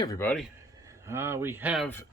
Hey everybody, we have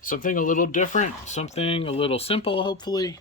something a little different, something a little simple hopefully,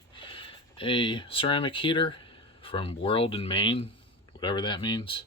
a ceramic heater from World in Maine, whatever that means.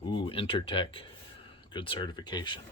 Ooh, Intertech, good certification.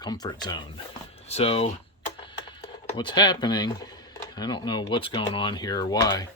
ComfortZone. So what's happening, I don't know what's going on here or why,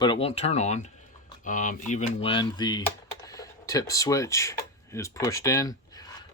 but it won't turn on even when the tip switch is pushed in.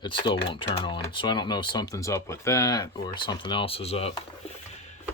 It still won't turn on. So I don't know if something's up with that or something else is up.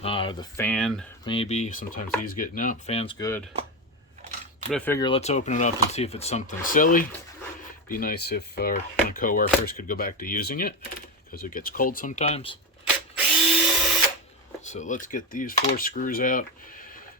The fan, maybe. Sometimes these get up. Fan's good. But I figure let's open it up and see if it's something silly. Be nice if our co-workers could go back to using it because it gets cold sometimes. So let's get these 4 screws out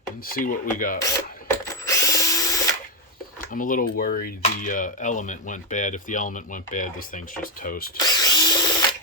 and see what we got. I'm a little worried the element went bad. If the element went bad, this thing's just toast. I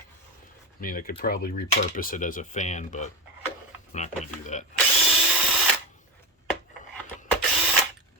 mean, I could probably repurpose it as a fan, but I'm not going to do that.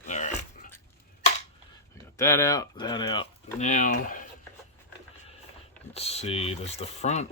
Alright. I got that out, that out. Now, let's see, does the front,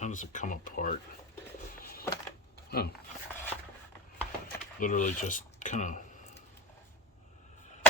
how does it come apart? Oh. Literally just kind of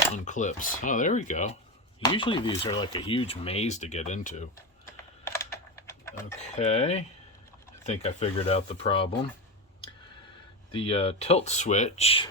unclips. Oh, there we go. Usually these are like a huge maze to get into. Okay. I think I figured out the problem. The tilt switch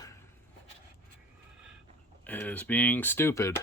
is being stupid.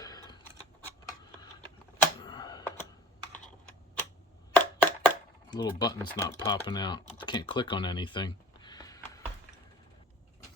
Little button's not popping out. Can't click on anything.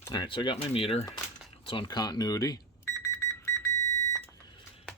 Alright, so I got my meter. It's on continuity.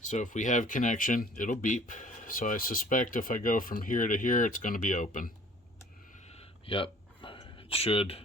So if we have connection, it'll beep. So I suspect if I go from here to here, it's going to be open. Yep, it should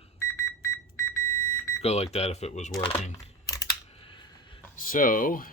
go like that if it was working. So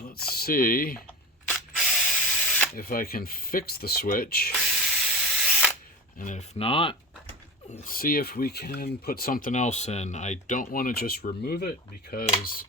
let's see if I can fix the switch. And if not, let's see if we can put something else in. I don't want to just remove it because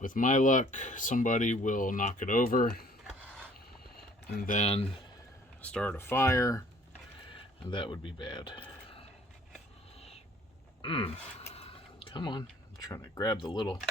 with my luck, somebody will knock it over and then start a fire, and that would be bad. Come on. I'm trying to grab the little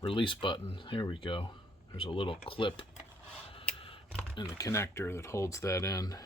release button. There we go. There's a little clip in the connector that holds that in.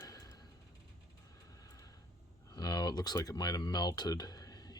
Oh, it looks like it might have melted.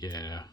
Yeah.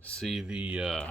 See the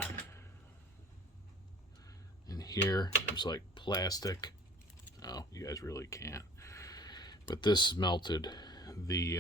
in here, there's like plastic. Oh, you guys really can't. But this melted. The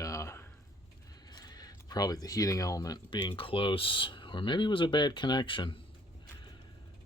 probably the heating element being close, or maybe it was a bad connection.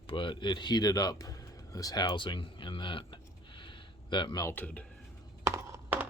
But it heated up this housing, and that melted. All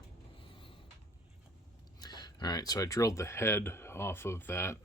right, so I drilled the head off of that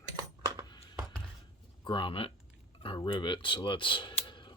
grommet or rivet. So let's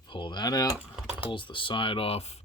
pull that out. Pulls the side off,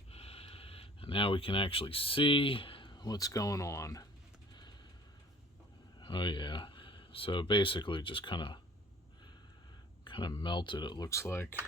and now we can actually see what's going on. Oh yeah, so basically just kind of melted, it looks like.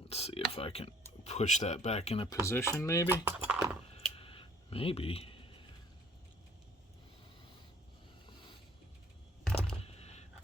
Let's see if I can push that back in a position, maybe.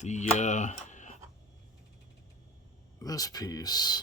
The this piece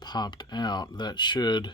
popped out. That should,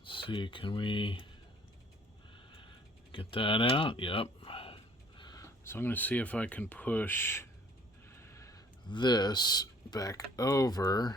let's see, can we get that out? Yep. So I'm going to see if I can push this back over.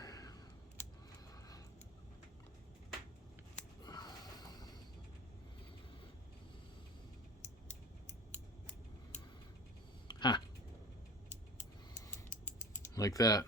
Like that.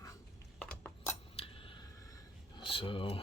So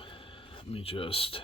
let me just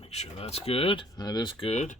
make sure that's good. That is good.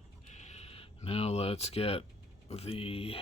Now let's get the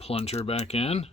plunger back in.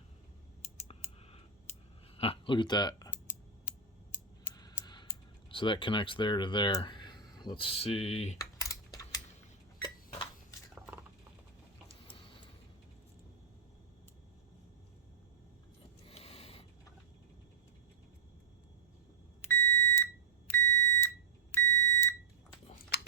Look at that. So that connects there to there. Let's see.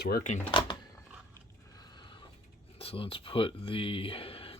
working. So let's put the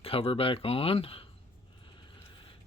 cover back on,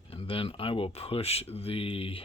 and then I will push the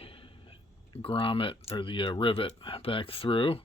grommet or the rivet back through,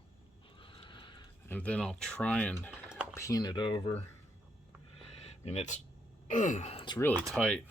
and then I'll try and peen it over. I mean, it's really tight.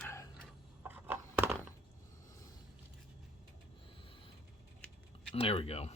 There we go.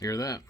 Hear that?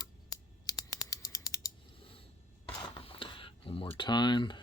One more time.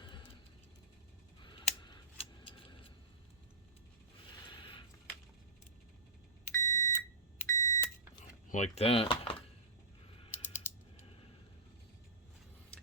Like that.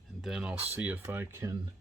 And then I'll see if I can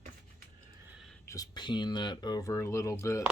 just peen that over a little bit.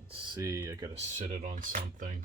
Let's see, I gotta sit it on something.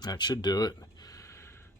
That should do it.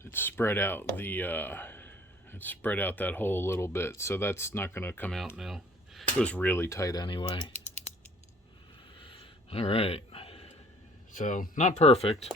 It spread out that hole a little bit, so that's not gonna come out now. It was really tight anyway. All right, so not perfect.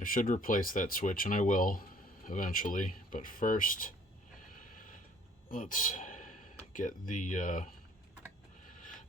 I should replace that switch, and I will eventually, but first let's get the let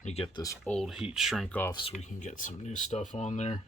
me get this old heat shrink off so we can get some new stuff on there.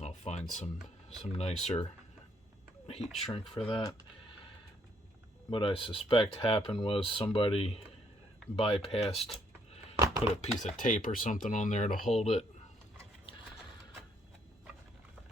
I'll find some nicer heat shrink for that. What I suspect happened was somebody bypassed, put a piece of tape or something on there to hold it,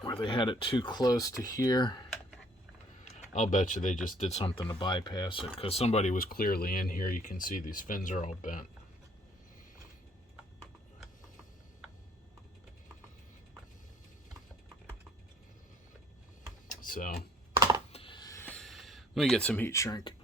or they had it too close to here. I'll bet you they just did something to bypass it, because somebody was clearly in here. You can see these fins are all bent. So let me get some heat shrink.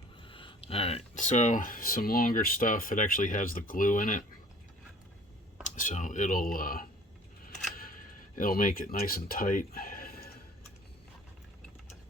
Alright, so some longer stuff. It actually has the glue in it, so it'll make it nice and tight.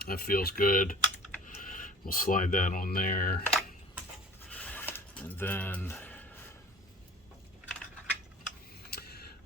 That feels good. We'll slide that on there, and then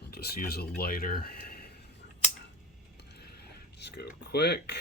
I'll just use a lighter. Just go quick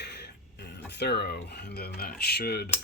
and thorough, and then that should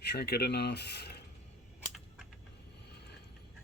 shrink it enough.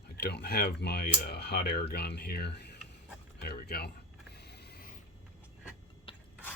I don't have my hot air gun here. There we go.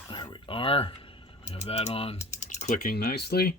There we are. We have that on, clicking nicely.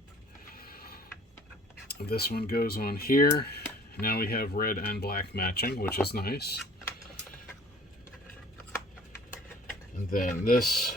This one goes on here. Now we have red and black matching, which is nice. And then this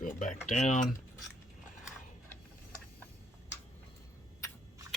will go back down.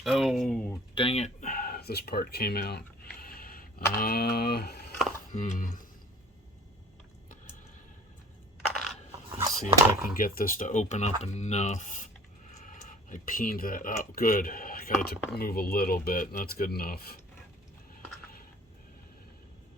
Oh, dang it. This part came out. Let's see if I can get this to open up enough. I peened that up. Good. I got it to move a little bit, and that's good enough.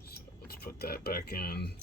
So let's put that back in.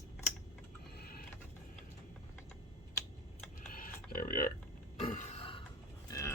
There we are.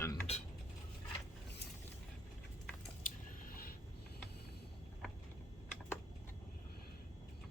And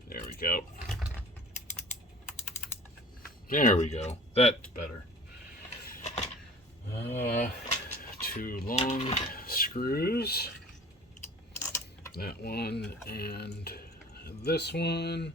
there we go. There we go. That's better. 2 long screws. That one and this one.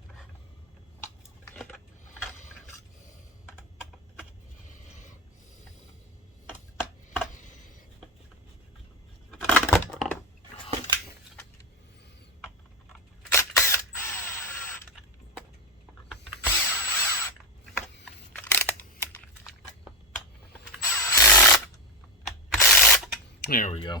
There we go.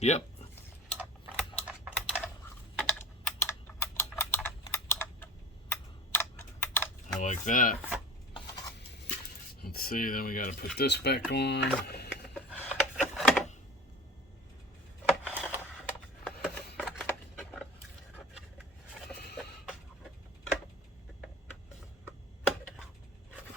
Yep. I like that. Let's see, then we got to put this back on.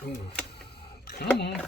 Ooh, come on.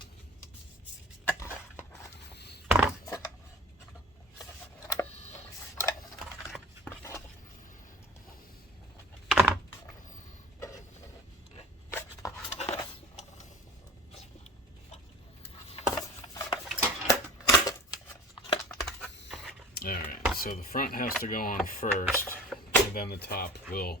Alright, so the front has to go on first, and then the top will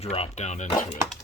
drop down into it.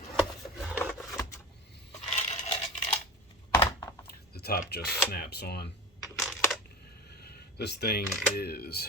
The top just snaps on. This thing is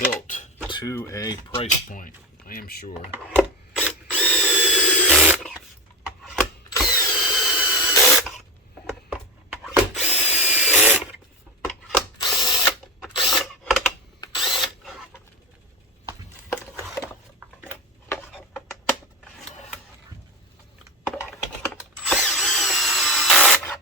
built to a price point, I am sure.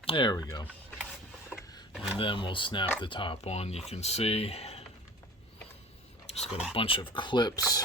There we go. And then we'll snap the top on. You can see it's got a bunch of clips.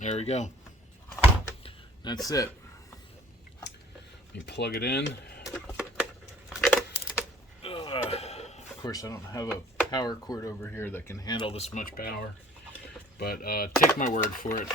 There we go. That's it. You plug it in. Of course, I don't have a power cord over here that can handle this much power. But take my word for it.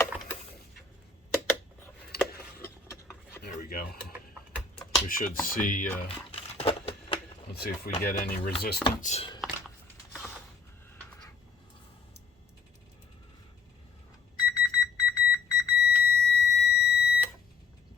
There we go. We should see, let's see if we get any resistance.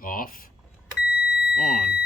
Off. On.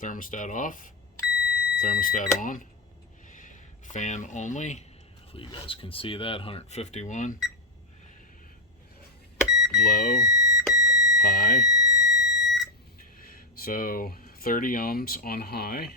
Thermostat off. Thermostat on. Fan only. So you guys can see that. 151. Low. High. So 30 ohms on high.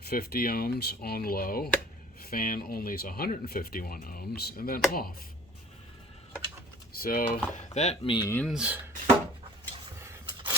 50 ohms on low. Fan only is 151 ohms. And then off. So that means,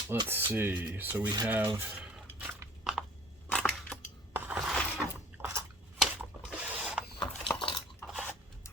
let's see. So we have,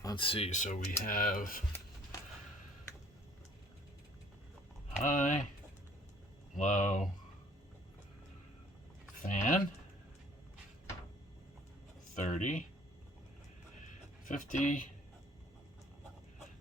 let's see, so we have high, low, fan, 30, 50,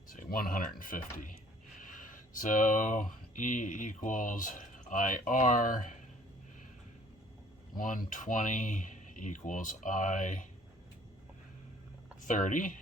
say 150. So E equals IR, 120 equals I 30.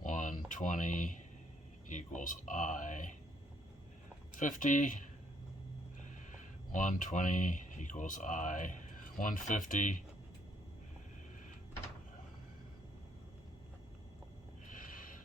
120 equals I 50. 120 equals I 150.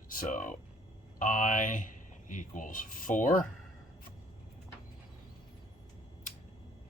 So I equals 4.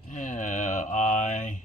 Yeah, I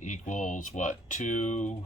equals what? 2.2,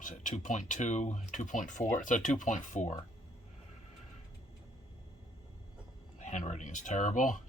so 2.4, so 2.4. Handwriting is terrible.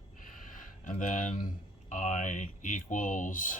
And then I equals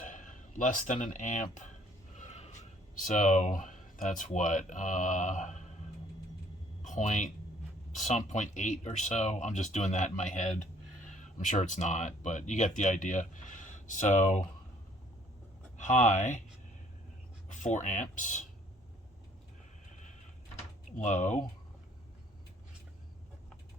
less than an amp. So that's what, 0.8 or so. I'm just doing that in my head. I'm sure it's not, but you get the idea. So high, 4 amps. Low,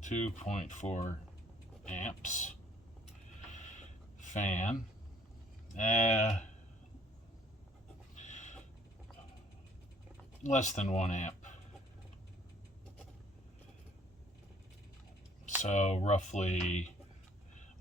2.4 amps. Fan, less than 1 amp. So roughly,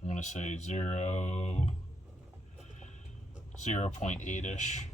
I'm going to say 0.8-ish.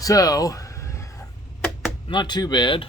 So, not too bad.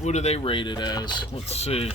What do they rate it as? Let's see.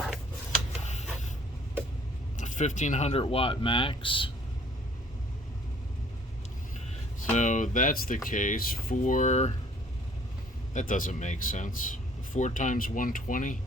1500 watt max. So that's the case for, that doesn't make sense. 4 times 120.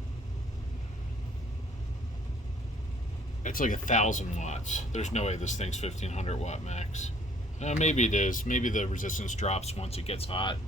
That's like 1,000 watts. There's no way this thing's 1500 watt max. Maybe it is. Maybe the resistance drops once it gets hot.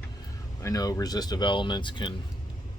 I know resistive elements can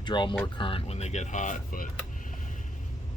draw more current when they get hot, but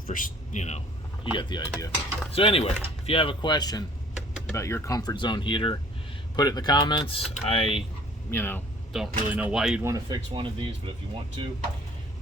for, you know, you get the idea. So anyway, if you have a question about your ComfortZone heater, put it in the comments. I, don't really know why you'd want to fix one of these, but if you want to,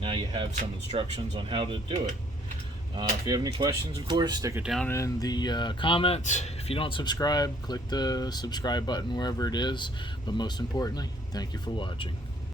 now you have some instructions on how to do it. If you have any questions, of course, stick it down in the comments. If you don't subscribe, click the subscribe button wherever it is. But most importantly, thank you for watching.